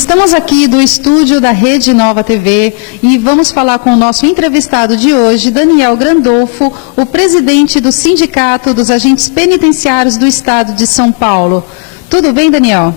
Estamos aqui do estúdio da Rede Nova TV e vamos falar com o nosso entrevistado de hoje, Daniel Grandolfo, o presidente do Sindicato dos Agentes Penitenciários do Estado de São Paulo. Tudo bem, Daniel?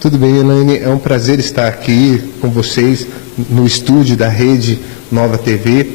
Tudo bem, Elaine. É um prazer estar aqui com vocês no estúdio da Rede Nova TV.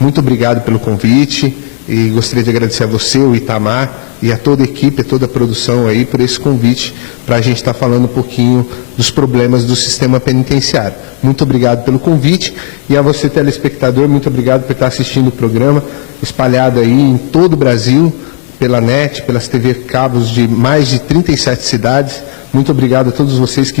Muito obrigado pelo convite e gostaria de agradecer a você, o Itamar, e a toda a equipe, a toda a produção aí por esse convite para a gente estar falando um pouquinho dos problemas do sistema penitenciário. Muito obrigado pelo convite e a você, telespectador, muito obrigado por estar assistindo o programa espalhado aí em todo o Brasil, pela NET, pelas TV cabos de mais de 37 cidades. Muito obrigado a todos vocês que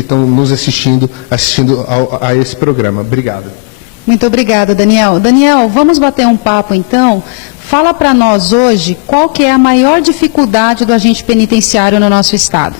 estão nos assistindo a esse programa. Obrigado. Muito obrigada, Daniel. Daniel, vamos bater um papo então. Fala para nós hoje qual que é a maior dificuldade do agente penitenciário no nosso estado.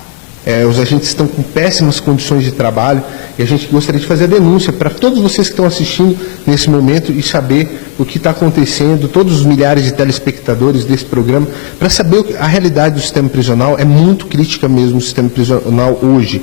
Os agentes estão com péssimas condições de trabalho e a gente gostaria de fazer a denúncia para todos vocês que estão assistindo nesse momento e saber o que está acontecendo, todos os milhares de telespectadores desse programa, para saber a realidade do sistema prisional. É muito crítica mesmo o sistema prisional hoje.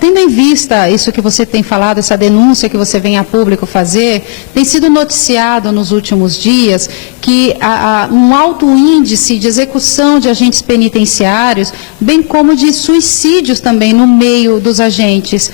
Tendo em vista isso que você tem falado, essa denúncia que você vem a público fazer, tem sido noticiado nos últimos dias que há um alto índice de execução de agentes penitenciários, bem como de suicídios também no meio dos agentes.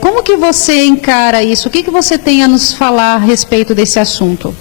Como que você encara isso? O que você tem a nos falar a respeito desse assunto?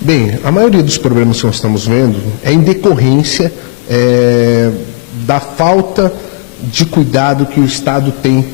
Bem, a maioria dos problemas que nós estamos vendo é em decorrência da falta de cuidado que o Estado tem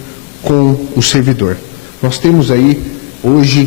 com o servidor. Nós temos aí, hoje,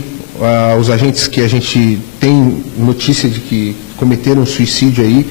os agentes que a gente tem notícia de que cometeram suicídio aí,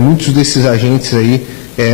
muitos desses agentes aí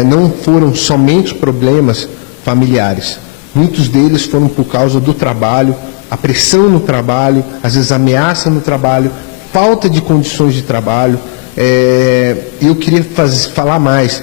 não foram somente problemas familiares. Muitos deles foram por causa do trabalho, a pressão no trabalho, às vezes ameaça no trabalho, falta de condições de trabalho. Eu queria falar mais.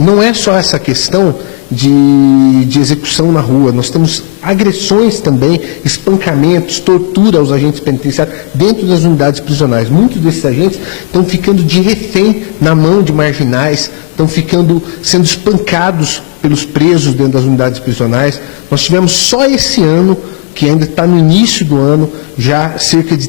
Não é só essa questão de execução na rua, nós temos agressões também, espancamentos, tortura aos agentes penitenciários dentro das unidades prisionais. Muitos desses agentes estão ficando de refém na mão de marginais, estão sendo espancados pelos presos dentro das unidades prisionais. Nós tivemos só esse ano, que ainda está no início do ano, já cerca de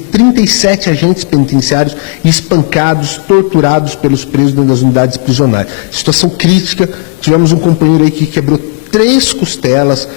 37 agentes penitenciários espancados, torturados pelos presos dentro das unidades prisionais. Situação crítica, tivemos um companheiro aí que quebrou 3 costelas,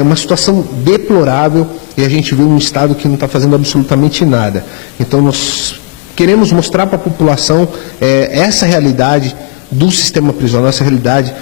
uma situação deplorável, e a gente vê um Estado que não está fazendo absolutamente nada. Então nós queremos mostrar para a população essa realidade do sistema prisional, essa realidade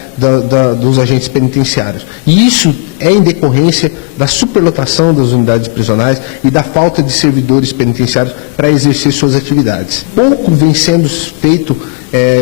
dos agentes penitenciários. E isso é em decorrência da superlotação das unidades prisionais e da falta de servidores penitenciários para exercer suas atividades. Pouco vem sendo feito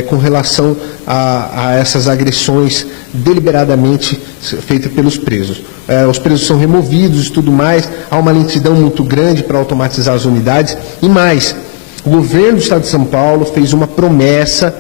com relação a essas agressões deliberadamente feitas pelos presos. Os presos são removidos e tudo mais, há uma lentidão muito grande para automatizar as unidades. E mais, o governo do Estado de São Paulo fez uma promessa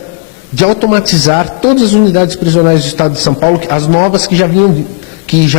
de automatizar todas as unidades prisionais do Estado de São Paulo, as novas que já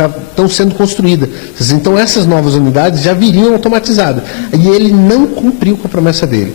estão sendo construídas. Então essas novas unidades já viriam automatizadas. E ele não cumpriu com a promessa dele.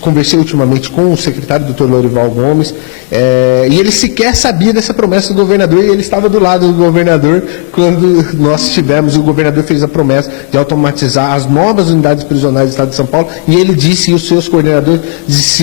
Conversei ultimamente com o secretário, Dr. Lorival Gomes, e ele sequer sabia dessa promessa do governador, e ele estava do lado do governador quando nós tivemos, o governador fez a promessa de automatizar as novas unidades prisionais do Estado de São Paulo, e ele disse, e os seus coordenadores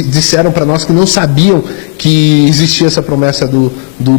disseram para nós que não sabiam que existia essa promessa do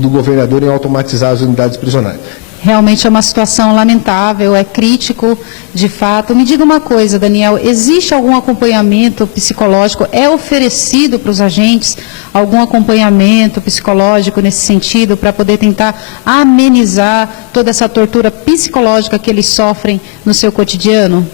governador em automatizar as unidades prisionais. Realmente é uma situação lamentável, é crítico, de fato. Me diga uma coisa, Daniel, existe algum acompanhamento psicológico? É oferecido para os agentes algum acompanhamento psicológico nesse sentido, para poder tentar amenizar toda essa tortura psicológica que eles sofrem no seu cotidiano?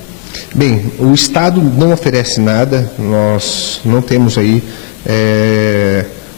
Bem, o Estado não oferece nada, nós não temos aí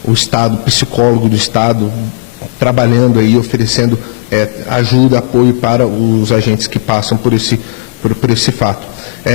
o Estado, o psicólogo do Estado trabalhando aí, oferecendo ajuda, apoio para os agentes que passam por esse fato.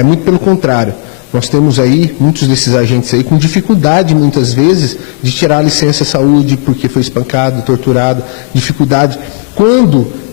Muito pelo contrário, nós temos aí muitos desses agentes aí com dificuldade, muitas vezes, de tirar a licença saúde porque foi espancado, torturado, dificuldade.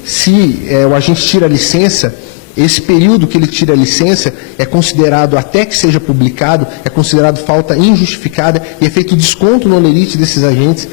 Se o agente tira a licença, esse período que ele tira a licença é considerado, até que seja publicado, é considerado falta injustificada e é feito desconto no holerite desses agentes.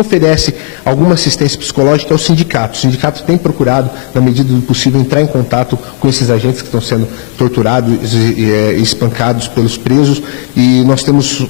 Quem oferece alguma assistência psicológica é o sindicato. O sindicato tem procurado, na medida do possível, entrar em contato com esses agentes que estão sendo torturados e espancados pelos presos, e nós temos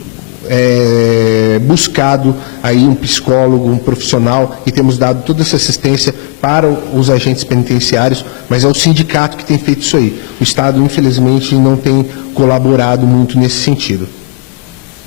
buscado aí um psicólogo, um profissional, e temos dado toda essa assistência para os agentes penitenciários, mas é o sindicato que tem feito isso aí. O Estado, infelizmente, não tem colaborado muito nesse sentido.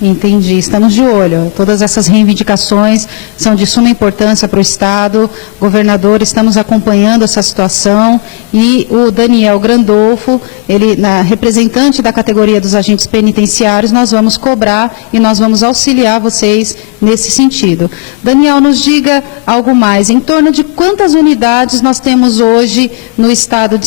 Entendi, estamos de olho. Todas essas reivindicações são de suma importância para o Estado. Governador, estamos acompanhando essa situação, e o Daniel Grandolfo, ele, representante da categoria dos agentes penitenciários, nós vamos cobrar e nós vamos auxiliar vocês nesse sentido. Daniel, nos diga algo mais. Em torno de quantas unidades nós temos hoje no Estado de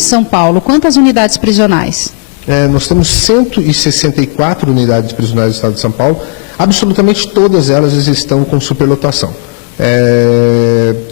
São Paulo? Quantas unidades prisionais? Nós temos 164 unidades prisionais do Estado de São Paulo, absolutamente todas elas estão com superlotação.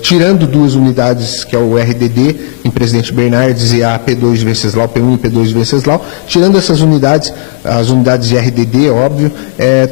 Tirando 2 unidades, que é o RDD, em Presidente Bernardes, e a P2 Venceslau, P1 e P2 Venceslau, tirando essas unidades, as unidades de RDD, óbvio,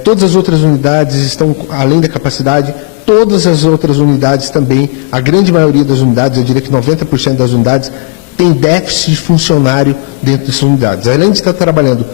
todas as outras unidades estão além da capacidade. Todas as outras unidades também, a grande maioria das unidades, eu diria que 90% das unidades, tem déficit de funcionário dentro dessas unidades. Além de estar trabalhando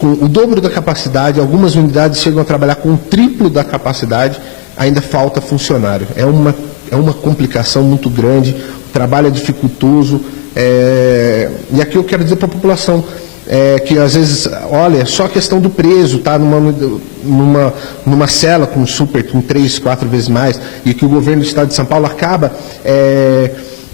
com o dobro da capacidade, algumas unidades chegam a trabalhar com o triplo da capacidade, ainda falta funcionário. É uma complicação muito grande, o trabalho é dificultoso, e aqui eu quero dizer para a população, que às vezes, olha, só a questão do preso, está numa cela com 3, 4 vezes mais, e que o governo do Estado de São Paulo acaba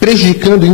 prejudicando,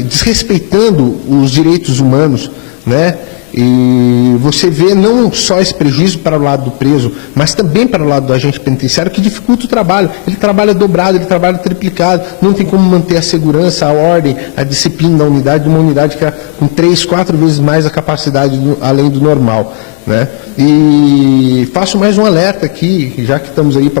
desrespeitando os direitos humanos, né? E você vê não só esse prejuízo para o lado do preso, mas também para o lado do agente penitenciário, que dificulta o trabalho. Ele trabalha dobrado, ele trabalha triplicado, não tem como manter a segurança, a ordem, a disciplina da unidade, de uma unidade que é com 3, 4 vezes mais a capacidade além do normal, né? E faço mais um alerta aqui, já que estamos aí para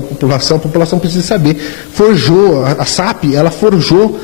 a população precisa saber, a SAP, ela forjou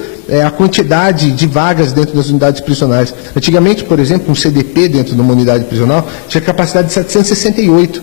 a quantidade de vagas dentro das unidades prisionais. Antigamente, por exemplo, um CDP dentro de uma unidade prisional tinha capacidade de 768,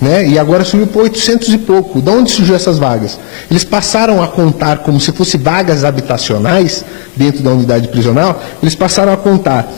né? E agora subiu para 800 e pouco. De onde surgiu essas vagas? Eles passaram a contar como se fossem vagas habitacionais dentro da unidade prisional, eles passaram a contar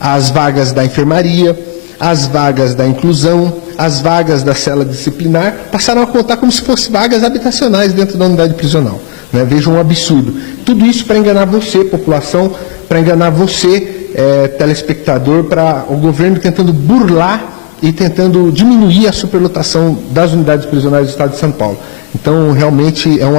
as vagas da enfermaria, as vagas da inclusão, as vagas da cela disciplinar, passaram a contar como se fossem vagas habitacionais dentro da unidade prisional. Né? Vejam um absurdo. Tudo isso para enganar você, população, para enganar você, telespectador, para o governo tentando burlar e tentando diminuir a superlotação das unidades prisionais do Estado de São Paulo. Então, realmente, é um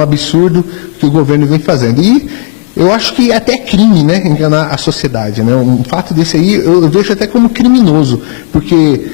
absurdo que o governo vem fazendo. E eu acho que até é crime, né, enganar a sociedade, né? Um fato desse aí eu vejo até como criminoso, porque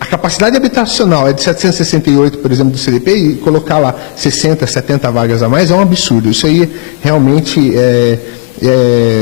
a capacidade habitacional é de 768, por exemplo, do CDP, e colocar lá 60, 70 vagas a mais é um absurdo. Isso aí realmente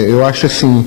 eu acho assim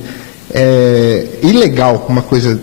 ilegal uma coisa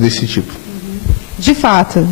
desse tipo. De fato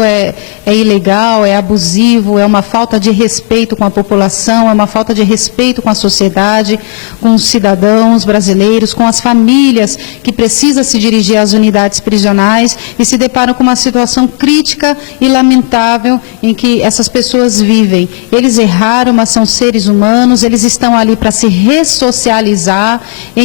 é ilegal, é abusivo, é uma falta de respeito com a população, é uma falta de respeito com a sociedade, com os cidadãos brasileiros, com as famílias que precisam se dirigir às unidades prisionais e se deparam com uma situação crítica e lamentável em que essas pessoas vivem. Eles erraram, mas são seres humanos, eles estão ali para se ressocializar e,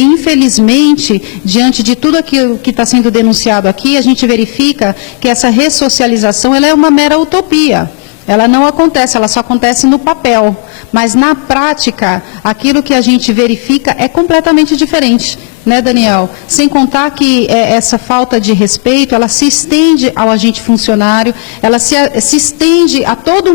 infelizmente, diante de tudo aquilo que está sendo denunciado aqui, a gente verifica que essa ressocialização ela é uma mera utopia. Ela não acontece, ela só acontece no papel. Mas, na prática, aquilo que a gente verifica é completamente diferente. Né, Daniel? Sem contar que essa falta de respeito, ela se estende ao agente funcionário, ela se estende a todo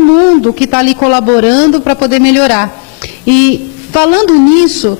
mundo que está ali colaborando para poder melhorar. E falando nisso,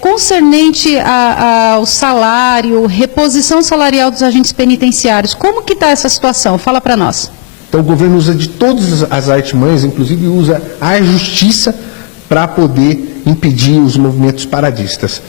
concernente ao salário, reposição salarial dos agentes penitenciários, como que está essa situação? Fala para nós. Então o governo usa de todas as artimanhas, inclusive usa a justiça para poder impedir os movimentos paradistas.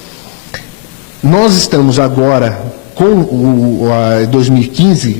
Nós estamos agora com o 2016,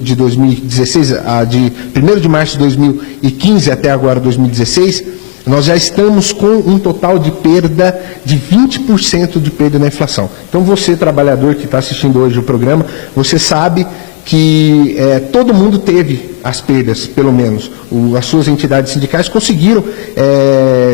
de 2016, de 1º de março de 2015 até agora 2016, Nós já estamos com um total de perda de 20% de perda na inflação. Então você, trabalhador que está assistindo hoje o programa, você sabe que todo mundo teve as perdas, pelo menos. As suas entidades sindicais conseguiram,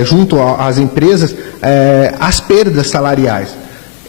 junto às empresas, as perdas salariais.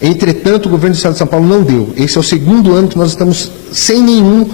Entretanto, o governo do Estado de São Paulo não deu. Esse é o segundo ano que nós estamos sem nenhum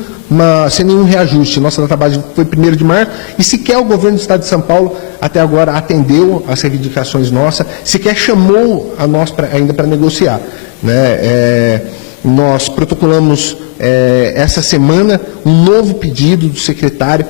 reajuste. Nossa data base foi 1º de março e sequer o governo do Estado de São Paulo até agora atendeu as reivindicações nossas, sequer chamou a nós ainda para negociar, né? Nós protocolamos essa semana um novo pedido do secretário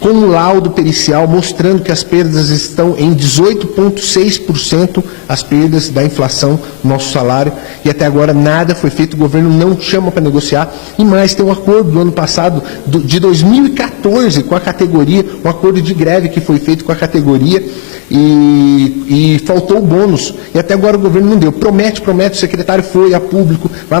com um laudo pericial mostrando que as perdas estão em 18,6% as perdas da inflação no nosso salário, e até agora nada foi feito, o governo não chama para negociar, e mais, tem um acordo do ano passado, de 2014, com a categoria, um acordo de greve que foi feito com a categoria, e faltou o bônus, e até agora o governo não deu. Promete, o secretário foi a público, lá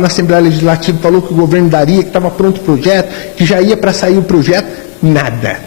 na Assembleia Legislativa, falou que o governo daria, que estava pronto o projeto, que já ia para sair o projeto. Nada.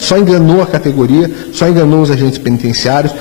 Só enganou a categoria, só enganou os agentes penitenciários.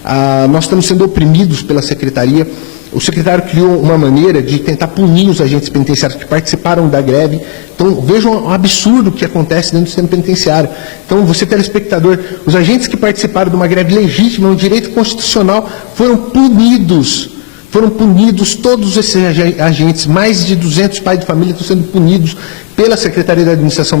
Nós estamos sendo oprimidos pela secretaria. O secretário criou uma maneira de tentar punir os agentes penitenciários que participaram da greve. Então, vejam o absurdo que acontece dentro do sistema penitenciário. Então, você, telespectador, os agentes que participaram de uma greve legítima, um direito constitucional, foram punidos. Foram punidos todos esses agentes, mais de 200 pais de família estão sendo punidos pela Secretaria da Administração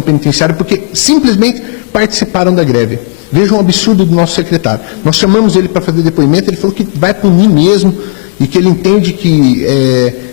Penitenciária porque simplesmente participaram da greve. Vejam o absurdo do nosso secretário. Nós chamamos ele para fazer depoimento, ele falou que vai punir mesmo e que ele entende que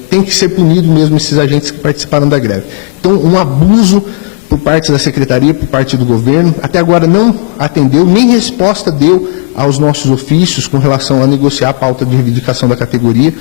tem que ser punido mesmo esses agentes que participaram da greve. Então, um abuso por parte da Secretaria, por parte do governo, até agora não atendeu, nem resposta deu aos nossos ofícios com relação a negociar a pauta de reivindicação da categoria,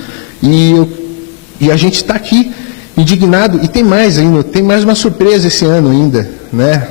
e a gente está aqui indignado, e tem mais ainda, tem mais uma surpresa esse ano ainda, né?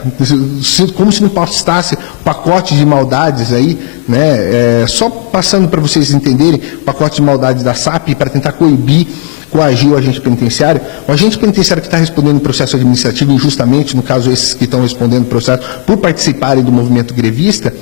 Como se não bastasse o pacote de maldades aí, né? Só passando para vocês entenderem, o pacote de maldades da SAP para tentar coagir o agente penitenciário. O agente penitenciário que está respondendo processo administrativo injustamente, no caso esses que estão respondendo processo por participarem do movimento grevista,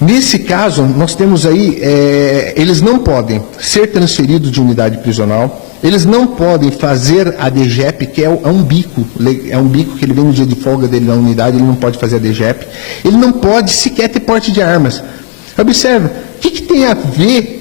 nesse caso, nós temos aí, eles não podem ser transferidos de unidade prisional, eles não podem fazer a DGEP, que é um bico que ele vem no dia de folga dele na unidade, ele não pode fazer a DGEP, ele não pode sequer ter porte de armas. Observe, o que tem a ver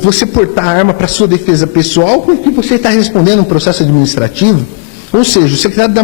você portar arma para sua defesa pessoal com o que você está respondendo um processo administrativo? Ou seja, o secretário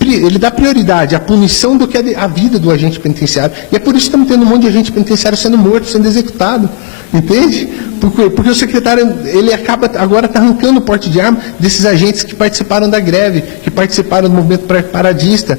ele dá prioridade à punição do que a vida do agente penitenciário. E é por isso que estamos tendo um monte de agente penitenciário sendo morto, sendo executado. Entende? Porque o secretário, ele acaba, agora está arrancando o porte de arma desses agentes que participaram da greve, que participaram do movimento paradista.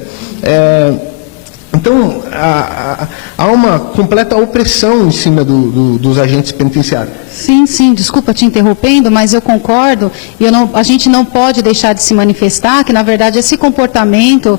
Então, há uma completa opressão em cima dos agentes penitenciários. Sim, desculpa te interrompendo, mas eu concordo, e a gente não pode deixar de se manifestar que, na verdade, esse comportamento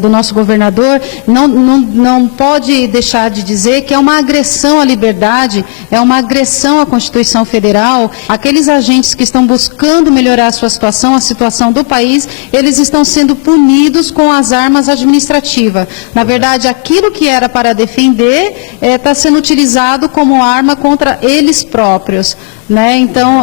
do nosso governador não pode deixar de dizer que é uma agressão à liberdade, é uma agressão à Constituição Federal. Aqueles agentes que estão buscando melhorar a sua situação, a situação do país, eles estão sendo punidos com as armas administrativas. Na verdade, aquilo que era para defender está sendo utilizado como arma contra eles próprios, né? Então,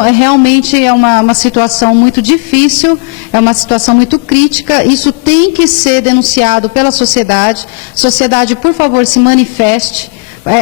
realmente é uma situação muito difícil, é uma situação muito crítica, isso tem que ser denunciado pela sociedade. Sociedade, por favor, se manifeste.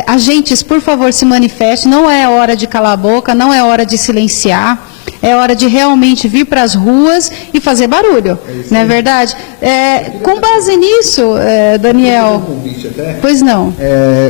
Agentes, por favor, se manifeste, não é hora de calar a boca, não é hora de silenciar, é hora de realmente vir para as ruas e fazer barulho, não é verdade? Com base nisso, Daniel... Pois não.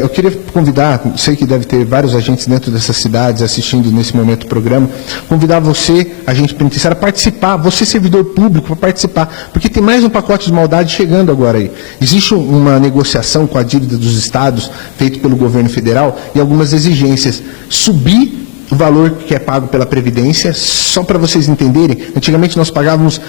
Eu queria convidar, sei que deve ter vários agentes dentro dessas cidades assistindo nesse momento o programa, convidar você, agente penitenciário, a participar, você servidor público, para participar, porque tem mais um pacote de maldade chegando agora aí. Existe uma negociação com a dívida dos estados, feito pelo governo federal, e algumas exigências. Subir o valor que é pago pela Previdência, só para vocês entenderem, antigamente nós pagávamos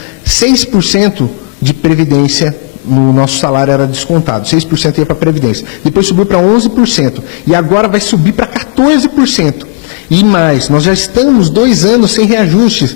6% de Previdência, no nosso salário era descontado, 6% ia para a Previdência, depois subiu para 11%, e agora vai subir para 14%, e mais, nós já estamos 2 anos sem reajustes.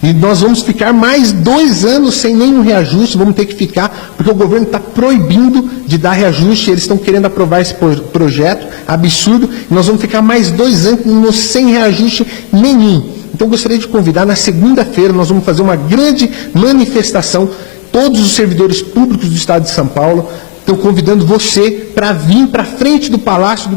E nós vamos ficar mais 2 anos sem nenhum reajuste, vamos ter que ficar, porque o governo está proibindo de dar reajuste, eles estão querendo aprovar esse projeto absurdo, e nós vamos ficar mais 2 anos sem reajuste nenhum. Então, gostaria de convidar, na segunda-feira, nós vamos fazer uma grande manifestação, todos os servidores públicos do Estado de São Paulo, estou convidando você para vir para frente do Palácio do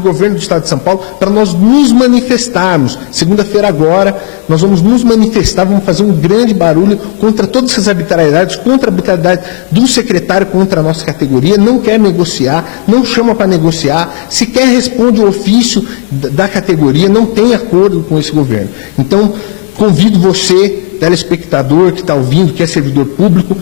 Governo do Estado de São Paulo para nós nos manifestarmos. Segunda-feira agora, nós vamos nos manifestar, vamos fazer um grande barulho contra todas essas arbitrariedades, contra a arbitrariedade do secretário contra a nossa categoria, não quer negociar, não chama para negociar, sequer responde o ofício da categoria, não tem acordo com esse governo. Então, convido você, telespectador que está ouvindo, que é servidor público,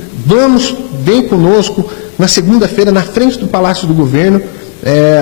vem conosco, na segunda-feira, na frente do Palácio do Governo,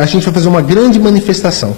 a gente vai fazer uma grande manifestação.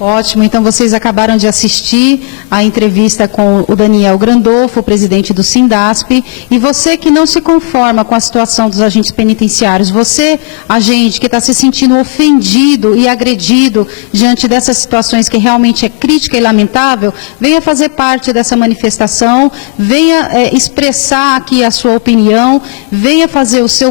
Ótimo, então vocês acabaram de assistir a entrevista com o Daniel Grandolfo, presidente do Sindasp, e você que não se conforma com a situação dos agentes penitenciários, você, agente que está se sentindo ofendido e agredido diante dessas situações que realmente é crítica e lamentável, venha fazer parte dessa manifestação, venha expressar aqui a sua opinião, venha fazer o seu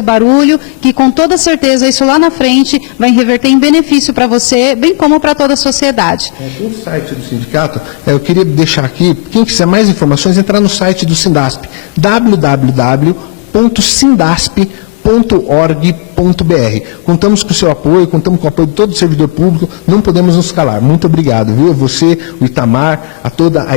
barulho, que com toda certeza isso lá na frente vai reverter em benefício para você, bem como para toda a sociedade. No site do sindicato, eu queria deixar aqui, quem quiser mais informações, entrar no site do Sindasp, www.sindasp.org.br. Contamos com o seu apoio, contamos com o apoio de todo o servidor público, não podemos nos calar. Muito obrigado, viu? Você, o Itamar, a toda a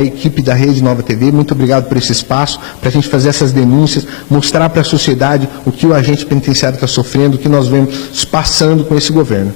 equipe da Rede Nova TV, muito obrigado por esse espaço, para a gente fazer essas denúncias, mostrar para a sociedade o que o agente penitenciário está sofrendo, o que nós vemos passando com esse governo.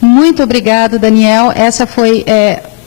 Muito obrigado, Daniel. Essa foi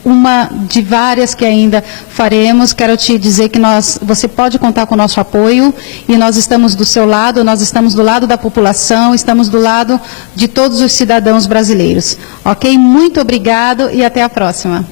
uma de várias que ainda faremos. Quero te dizer que você pode contar com o nosso apoio e nós estamos do seu lado, nós estamos do lado da população, estamos do lado de todos os cidadãos brasileiros. Ok? Muito obrigado e até a próxima.